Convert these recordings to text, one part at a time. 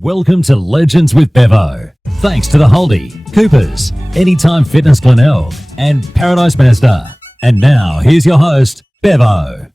Welcome to Legends with Bevo. Thanks to the Holdy, Coopers, Anytime Fitness Glenelg, and Paradise Mazda. And now, here's your host, Bevo.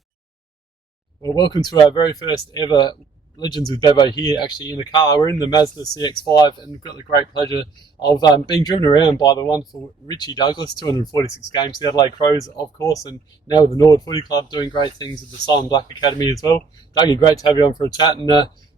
Well, welcome to our very first ever Legends with Bevo here, actually in a car. We're in the Mazda CX5 and we've got the great pleasure of being driven around by the wonderful Richie Douglas, 246 games, the Adelaide Crows, of course, and now with the Norwood Footy Club doing great things at the SANFL Black Academy as well. Dougie, great to have you on for a chat. And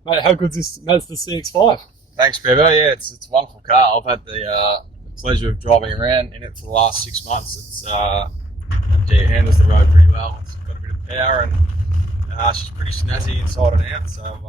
mate, how good's this Mazda CX5? Thanks, Bevo. Yeah, it's a wonderful car. I've had the pleasure of driving around in it for the last 6 months. It handles the road pretty well. It's got a bit of power and she's pretty snazzy inside and out, so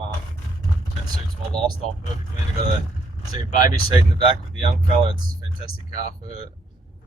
that suits my lifestyle perfectly. And I've got a baby seat in the back with the young fella. It's a fantastic car for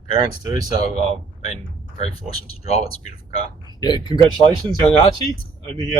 parents too, so I've been very fortunate to drive it. It's a beautiful car. Yeah, congratulations, young Archie. Only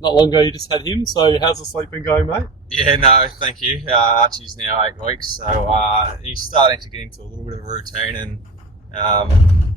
not long ago you just had him, so how's the sleep been going, mate? Yeah, no, thank you. Archie's now 8 weeks, so he's starting to get into a little bit of a routine and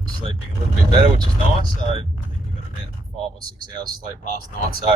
sleeping a little bit better, which is nice. So I think we got about 5 or 6 hours sleep last night, so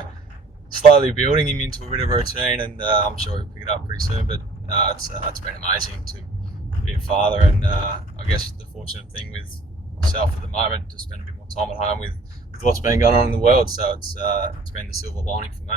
slowly building him into a bit of a routine, and I'm sure he'll pick it up pretty soon. But it's been amazing to be a father, and I guess the fortunate thing with myself at the moment to spend a bit more time at home with what's been going on in the world, so it's been the silver lining for me.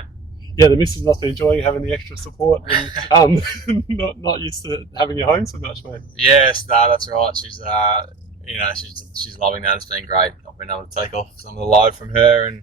Yeah, the missus must be enjoying having the extra support and not used to having you home so much, mate. Yes, no, that's right. She's she's loving that. It's been great. I've been able to take off some of the load from her and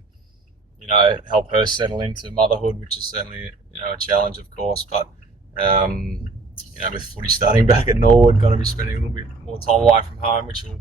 help her settle into motherhood, which is certainly a challenge, of course. But with footy starting back at Norwood, going to be spending a little bit more time away from home, which will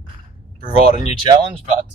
provide a new challenge. But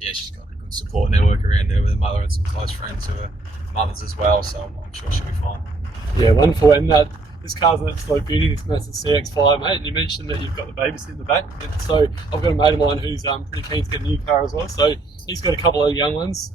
she's got a good support network around her with her mother and some close friends who are mothers as well. So I'm sure she'll be fine. Yeah, wonderful. And this car's an absolute beauty, this Mazda CX5, mate. And you mentioned that you've got the baby seat in the back. And so I've got a mate of mine who's pretty keen to get a new car as well. So he's got a couple of young ones,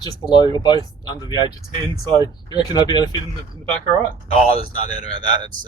just below or both under the age of 10. So you reckon they'll be able to fit in the back all right? Oh, there's no doubt about that. It's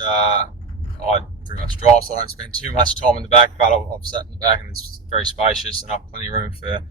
I pretty much drive, so I don't spend too much time in the back, but I've sat in the back and it's very spacious and I've plenty of room for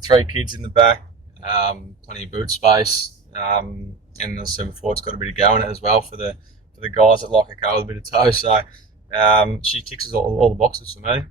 3 kids in the back, plenty of boot space, and as I said before, it's got a bit of go in it as well for the guys that like a car with a bit of toe. So she ticks all the boxes for me.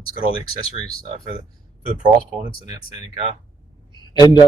It's got all the accessories, so for the price point, it's an outstanding car. And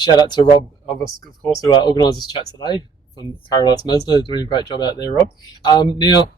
shout out to Rob, of course, who organised this chat today from Paradise Mazda, doing a great job out there, Rob. Now,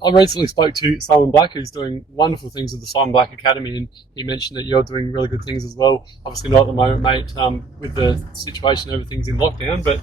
I recently spoke to Simon Black, who's doing wonderful things at the SANFL Black Academy, and he mentioned that you're doing really good things as well. Obviously not at the moment, mate, with the situation, everything's in lockdown, but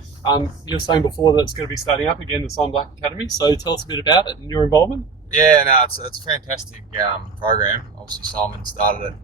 you were saying before that it's going to be starting up again, the SANFL Black Academy, so tell us a bit about it and your involvement. Yeah, no, it's a fantastic program. Obviously Simon started it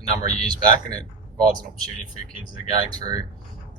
a number of years back, and it provides an opportunity for kids that are going through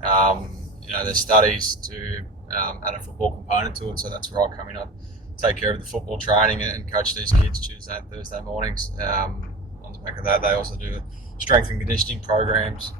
their studies to add a football component to it, so that's where I come in. I take care of the football training and coach these kids Tuesday and Thursday mornings. On the back of that, they also do strength and conditioning programs,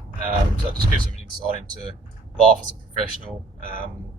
so it just gives them an insight into life as a professional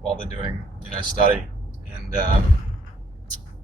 while they're doing study. And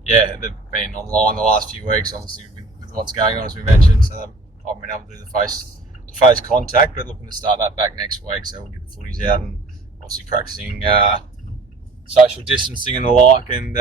they've been online the last few weeks, obviously with what's going on, as we mentioned, so I've been able to do the face-to-face contact, but looking to start that back next week, so we'll get the footies out and obviously practicing social distancing and the like, and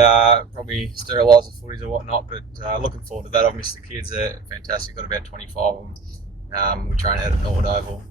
probably sterilise the footies or whatnot. But looking forward to that. I've missed the kids. They're fantastic. Got about 25 of them. We train out at Norwood Oval,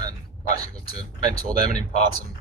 and basically look to mentor them and impart some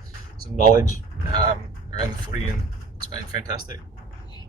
knowledge around the footy, and it's been fantastic.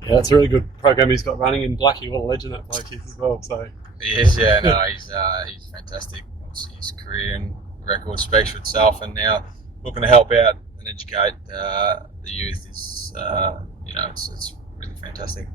Yeah, it's a really good program he's got running, and Blackie, what a legend that bloke is as well. So he is, yeah. No, he's fantastic. Obviously, his career and record speaks for itself, and now looking to help out and educate the youth is, it's really fantastic.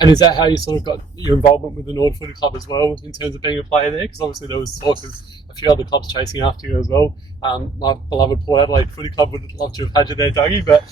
And is that how you sort of got your involvement with the Norwood Footy Club as well, in terms of being a player there? Because obviously there was talk of a few other clubs chasing after you as well. My beloved Port Adelaide Footy Club would love to have had you there, Dougie, but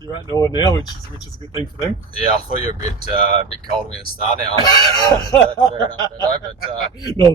you're at Norwood now, which is a good thing for them. Yeah, I thought you were a bit cold to me at the start now. That's fair enough, but No.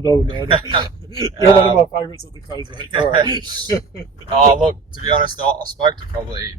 You're one of my favourites at the Crows, mate. All right. Oh, look, to be honest, I spoke to probably,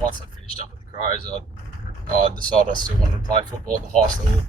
once I finished up at the Crows, I decided I still wanted to play football at the highest level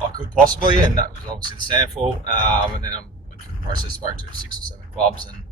I could possibly, and that was obviously the SANFL. And then I went through the process, spoke to 6 or 7 clubs, and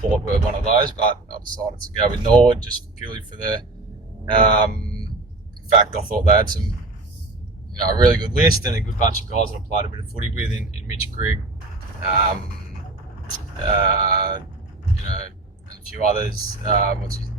Port were one of those, but I decided to go with Norwood just purely for the fact I thought they had some, a really good list and a good bunch of guys that I played a bit of footy with in Mitch Grigg, and a few others. What's his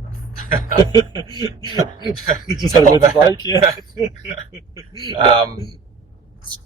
You just had a bit of a break, yeah.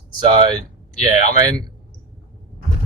So yeah, I mean,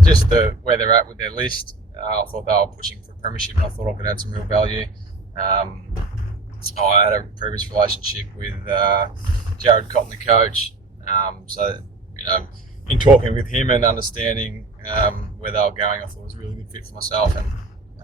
just where they're at with their list, I thought they were pushing for a premiership, and I thought I could add some real value. I had a previous relationship with Jared Cotton, the coach, so in talking with him and understanding where they were going, I thought it was a really good fit for myself, and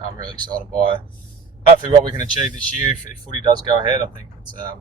I'm really excited by hopefully what we can achieve this year if footy does go ahead. I think it's a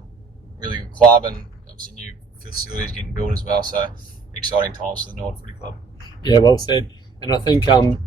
really good club, and obviously new facilities getting built as well, so exciting times for the Norwood Footy Club. Yeah, well said. And I think a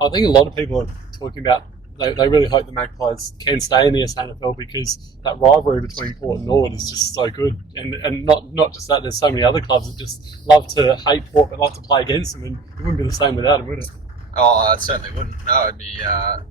lot of people are talking about they really hope the Magpies can stay in the SANFL because that rivalry between Port and Norwood is just so good. And not just that, there's so many other clubs that just love to hate Port but love to play against them, and it wouldn't be the same without them, would it? Oh, it certainly wouldn't. No, it'd be an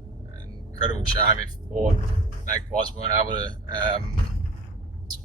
incredible shame if Port Magpies weren't able to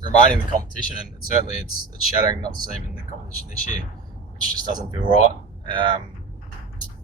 remain in the competition, and certainly it's shattering not to see them in the competition this year, which just doesn't feel right.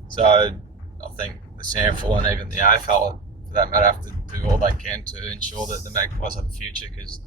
So I think the SANFL and even the AFL, for that matter, have to do all they can to ensure that the Magpies have a future, because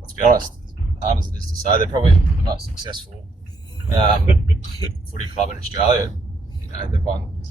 let's be honest, as hard as it is to say, they're probably the most successful footy club in Australia. They've won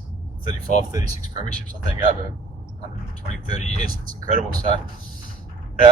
35, 36 premierships, I think, over 120, 30 years. It's incredible. So they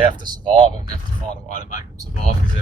have to survive and have to find a way to make them survive, because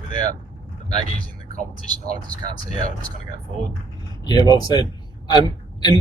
without the Maggies in the competition, I just can't see how it's going to go forward. Yeah, well said. And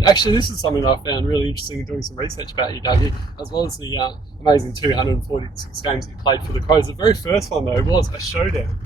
actually, this is something I found really interesting in doing some research about you, Dougie, as well as the amazing 246 games you played for the Crows. The very first one, though, was a showdown.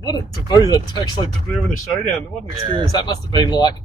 What a debut to actually debut in a showdown. What an experience that must have been like,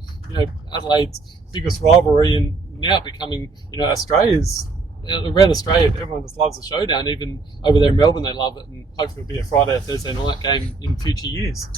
Adelaide's biggest rivalry, and now becoming, Australia's, around Australia, everyone just loves the showdown. Even over there in Melbourne, they love it, and hopefully it'll be a Friday or Thursday night game in future years.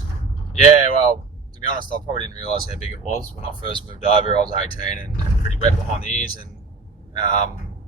Yeah, well, to be honest, I probably didn't realise how big it was when I first moved over. I was 18 and pretty wet behind the ears, and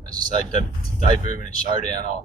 as you say, to debut in a showdown, I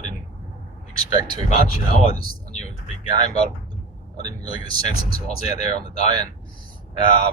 didn't expect too much. I knew it was a big game, but I didn't really get a sense until I was out there on the day, and I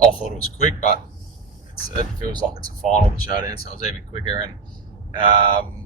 thought it was quick, but it feels like it's a final, the showdown, so it was even quicker. And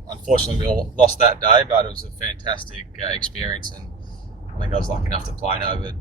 unfortunately, we all lost that day, but it was a fantastic experience, and I think I was lucky enough to play in over,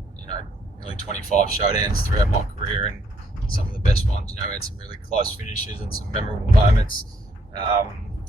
nearly 25 showdowns throughout my career, and some of the best ones. We had some really close finishes and some memorable moments.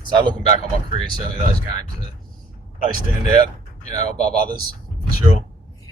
So looking back on my career, certainly those games, they stand out, above others, for sure.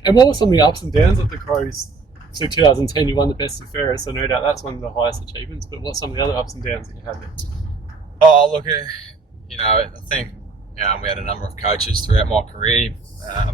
And what were some of the ups and downs of the Crows? So 2010, you won the best and fairest, so no doubt that's one of the highest achievements. But what's some of the other ups and downs that you had there? Oh, look, I think we had a number of coaches throughout my career. I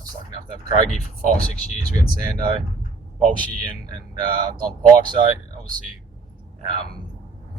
was lucky enough to have Craigie for 5 or 6 years. We had Sando, Walshy, and Don Pike. So obviously,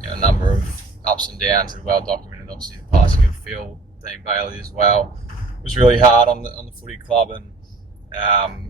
a number of ups and downs that are well documented. Obviously, the passing of Phil, Dean Bailey as well was really hard on the footy club, and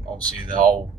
obviously the whole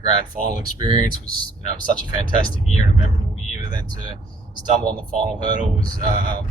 grand final experience was such a fantastic year and a memorable year. But then to stumble on the final hurdle was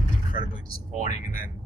incredibly disappointing. And then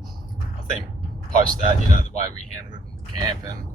I think post that, the way we handled it in the camp and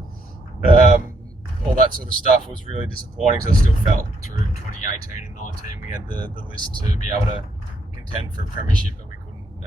all that sort of stuff was really disappointing. So I still felt through 2018 and 19 we had the list to be able to contend for a premiership, but we couldn't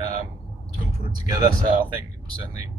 put it together. So I think certainly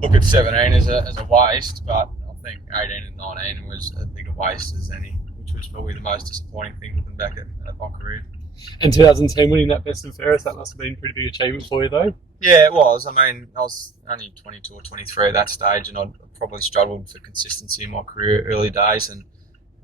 look at 17 as a waste, but I think 18 and 19 was a bigger waste as any, which was probably the most disappointing thing looking back at my career. And 2010 winning that best and fairest, that must have been a pretty big achievement for you, though. Yeah, it was. I mean, I was only 22 or 23 at that stage, and I'd probably struggled for consistency in my career early days, and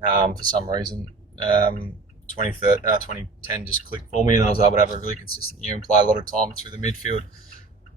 for some reason 2010 just clicked for me, and I was able to have a really consistent year and play a lot of time through the midfield,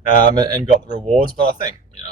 and got the rewards. But I think it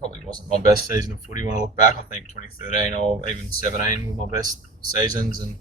probably wasn't my best season of footy when I look back. I think 2013 or even 17 were my best seasons, and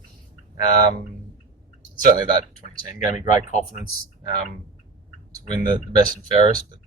certainly that 2010 gave me great confidence to win the best and fairest. But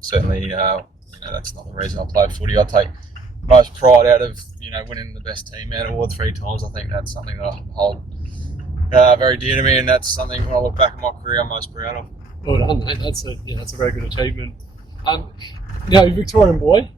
certainly, that's not the reason I play footy. I take most pride out of winning the best team out award 3 times. I think that's something that I hold very dear to me, and that's something when I look back at my career I'm most proud of. Well done, mate. That's a very good achievement. Now, you're a Victorian boy,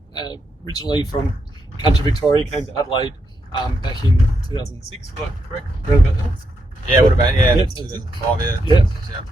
originally from country Victoria, came to Adelaide back in 2006. Was that correct? Around about that? Yeah, it would have been. Yeah, Yeah, 2005. Yeah. Yeah. 2006, yeah.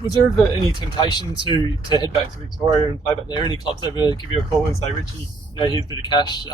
Was there ever any temptation to head back to Victoria and play back there? Any clubs ever give you a call and say, Richie, here's a bit of cash,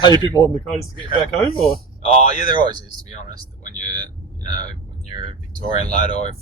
pay a bit more than the Crows to get back home? Or? Oh, yeah, there always is, to be honest. When you're a Victorian lad or if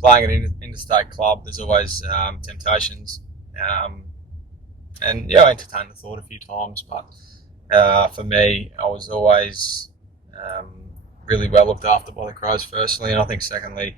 playing at an interstate club, there's always temptations. And I entertained the thought a few times, but for me, I was always really well looked after by the Crows, firstly, and I think secondly,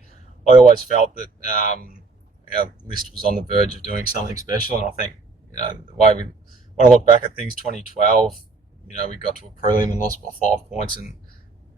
I always felt that our list was on the verge of doing something special, and I think the way when I look back at things, 2012, we got to a prelim and lost by 5 points, and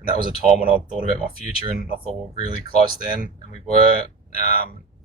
that was a time when I thought about my future, and I thought we were really close then, and we were.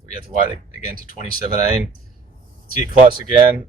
We had to wait again to 2017 to get close again.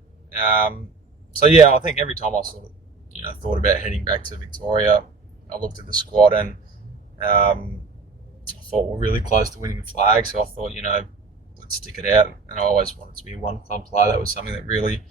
So yeah, I think every time I sort of thought about heading back to Victoria, I looked at the squad and I thought we're really close to winning the flag, so I thought, let's stick it out. And I always wanted to be a one club player. That was something that really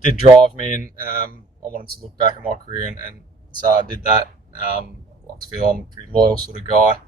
did drive me, and I wanted to look back at my career, and so I did that. I like to feel I'm a pretty loyal sort of guy,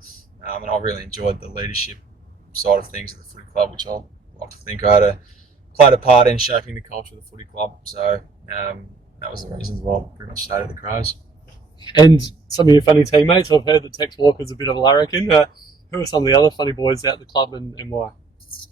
and I really enjoyed the leadership side of things at the footy club, which I like to think I had played a part in shaping the culture of the footy club. So that was the reasons why I pretty much stayed at the Crows. And some of your funny teammates, I've heard that Tex Walker's a bit of a larrikin. Who are some of the other funny boys out the club, and why?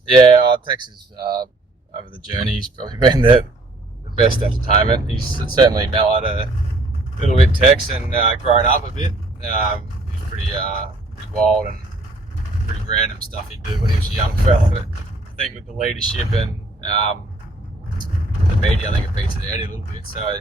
Yeah, Tex is, over the journey, he's probably been the best entertainment. He's certainly mellowed a little bit, Tex, and grown up a bit. He's pretty wild and pretty random stuff he'd do when he was a young fella. But I think with the leadership and the media, I think it beats it out a little bit. So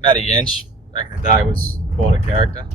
Matty Yench, back in the day, was quite a character.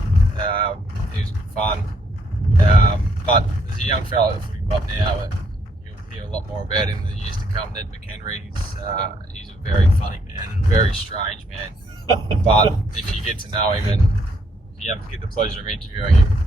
He was good fun. But as a young fellow at the footy club now, you'll hear a lot more about in the years to come. Ned McHenry, he's a very funny man and a very strange man. But if you get to know him and you get the pleasure of interviewing him,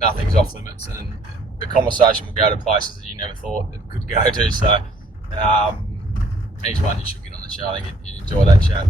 nothing's off limits, and the conversation will go to places that you never thought it could go to. So he's one you should get on the show. I think you'd enjoy that chat.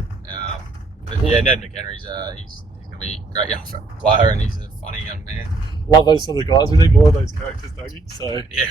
But yeah, Ned McHenry's he's going to be a great young player, and he's a funny young man. Love those sort of guys. We need more of those characters, Dougie. So yeah,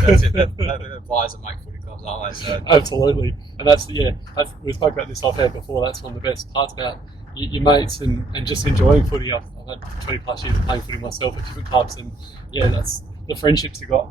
that's it. They're the players that make footy clubs, aren't they? So absolutely, and we spoke about this off air before. That's one of the best parts about your mates and just enjoying footy. I've had 20 plus years of playing footy myself at different clubs, and yeah, that's the friendships you got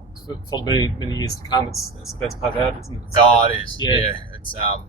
for many years to come. That's the best part about it, isn't it? Oh, it is. Yeah. It's I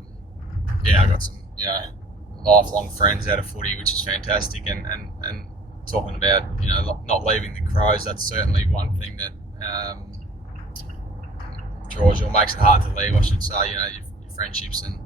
got some lifelong friends out of footy, which is fantastic, and talking about not leaving the Crows, that's certainly one thing that draws you or makes it hard to leave, I should say. Your friendships and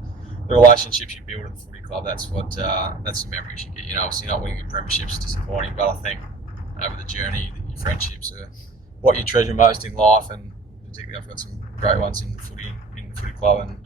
the relationships you build at the footy club, that's the memories you get. Obviously not winning the premierships is disappointing, but I think over the journey, your friendships are what you treasure most in life, and particularly I've got some great ones in the footy club, and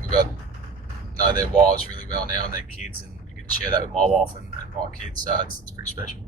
we've got know their wives really well now and their kids, and you get to share that with my wife and my kids, so it's pretty special.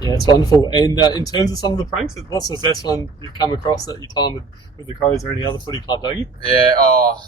Yeah, it's wonderful. And in terms of some of the pranks, what's the best one you've come across at your time with the Crows or any other footy club, Dougie? Yeah,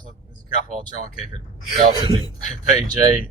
look, there's a couple. I'll try and keep it relatively PG.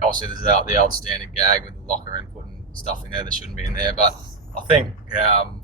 Obviously, there's the old standard gag with the locker and putting stuff in there that shouldn't be in there. But I think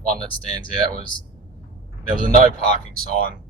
one that stands out was there was a no parking sign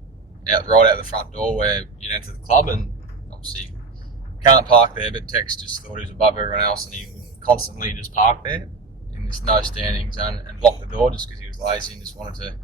right out the front door where you'd enter the club, and obviously you can't park there, but Tex just thought he was above everyone else, and he would constantly just park there in this no standing zone and lock the door just because he was lazy and just wanted to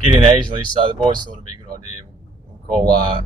get in easily. So the boys thought it'd be a good idea. We'll call a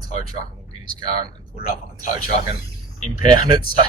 tow truck and we'll get his car and put it up on the tow truck and impound it. So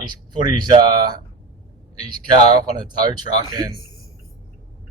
he's put his car up on a tow truck, and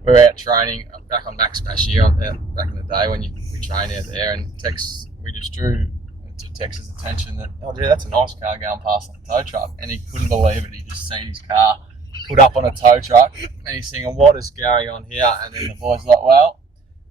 we're out training back on Max Bashir back in the day when we trained out there, and we just drew to Tex's attention that, oh gee, that's a nice car going past on a tow truck, and he couldn't believe it. He just seen his car put up on a tow truck, and he's thinking, what is going on here? And then the boys like, well,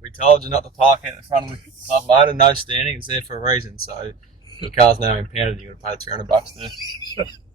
we told you not to park out in front of the club motor. No standing. It's there for a reason. So the car's now impounded. You're going to pay $300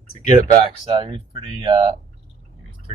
to get it back. So he was pretty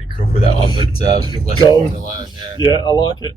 crook with that one, but it was a good lesson for him to learn. Yeah, I like it.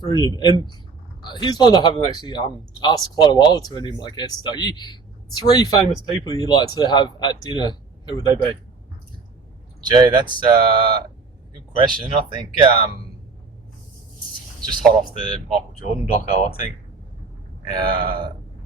Brilliant. And here's one I haven't actually asked quite a while to any of my guests. Dougie, 3 famous people you'd like to have at dinner. Who would they be? Gee, that's a good question. I think just hot off the Michael Jordan doco, I think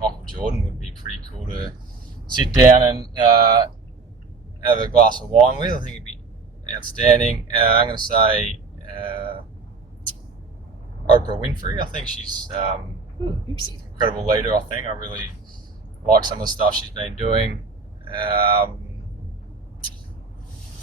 Michael Jordan would be pretty cool to sit down and have a glass of wine with. I think it'd be outstanding. I'm going to say Oprah Winfrey. I think she's an incredible leader. I think I really like some of the stuff she's been doing.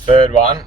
Third one,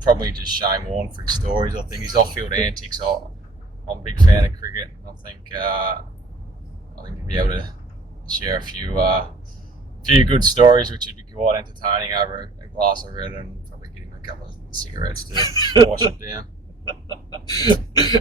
probably just Shane Warne for his stories. I think his off-field antics. I'm a big fan of cricket. I think he'd be able to share a few good stories, which would be quite entertaining over a glass of red, and probably get him a couple of cigarettes to wash it down.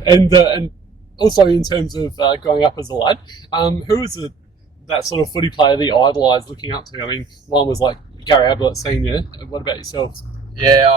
And also in terms of growing up as a lad, who was that sort of footy player that you idolised looking up to? I mean, one was like Gary Ablett Senior. What about yourself? Yeah,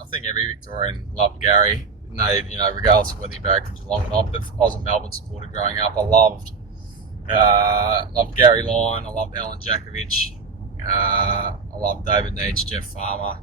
I think every Victorian loved Gary. Regardless of whether you barracked from Geelong or not. But I was a Melbourne supporter growing up. I loved Gary Lyon. I loved Alan Jakovich. I loved David Neitz, Jeff Farmer,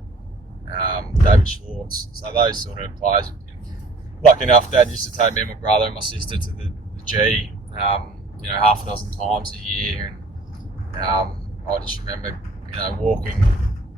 David Schwartz. So those sort of players. Lucky enough, Dad used to take me and my brother and my sister to the G. Half a dozen times a year, and I just remember, walking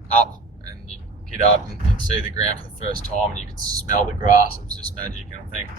up, and you'd get up and you'd see the ground for the first time, and you could smell the grass. It was just magic, and I think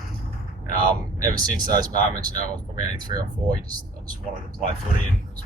ever since those moments, I was probably only 3 or 4. I just wanted to play footy, and it was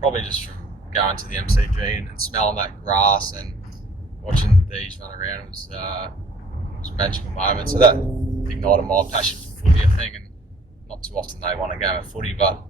probably just from going to the MCG and smelling that grass and watching the D's run around. It was a magical moment. So that ignited my passion for footy, I think, and not too often they won a game of footy, but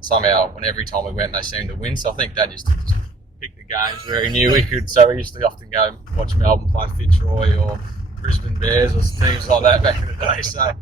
somehow every time we went, they seemed to win. So I think Dad used to just pick the games where he knew we could. So we used to often go watch Melbourne play Fitzroy or Brisbane Bears or teams like that back in the day. So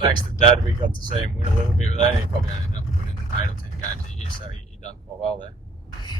thanks to Dad, we got to see him win a little bit with that. He probably ended up winning 8 or 10 games a year, so he done quite well there.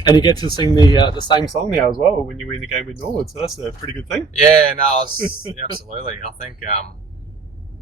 And you get to sing the same song now as well when you win the game with Norwood, so that's a pretty good thing. Yeah, no, absolutely. I think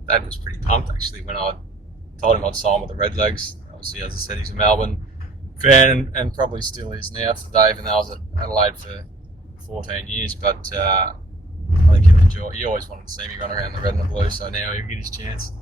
Dad was pretty pumped actually when I told him I'd sign with the Redlegs. Obviously, as I said, he's a Melbourne fan and probably still is now today, even though I was at Adelaide for 14 years. But I think he'll enjoy it. He always wanted to see me run around the red and the blue, so now he'll get his chance.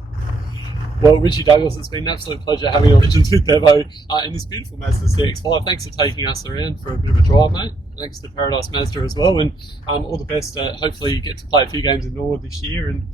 Well, Richie Douglas, it's been an absolute pleasure having you on Legends with Bevo in this beautiful Mazda CX5. Thanks for taking us around for a bit of a drive, mate. Thanks to Paradise Mazda as well, and all the best. Hopefully you get to play a few games in Norwood this year, and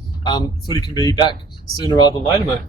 footy can be back sooner rather than later, mate.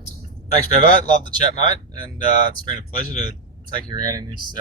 Thanks, Bevo. Love the chat, mate, and it's been a pleasure to take you around in this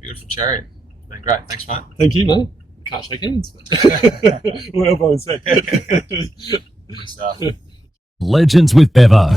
beautiful chariot. It's been great. Thanks, mate. Thank you, mate. Can't shake hands. Well, everyone said. Good stuff. Legends with Bevo.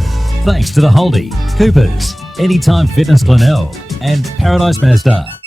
Thanks to the Holdie, Coopers, Anytime Fitness Glenelg, and Paradise Mazda.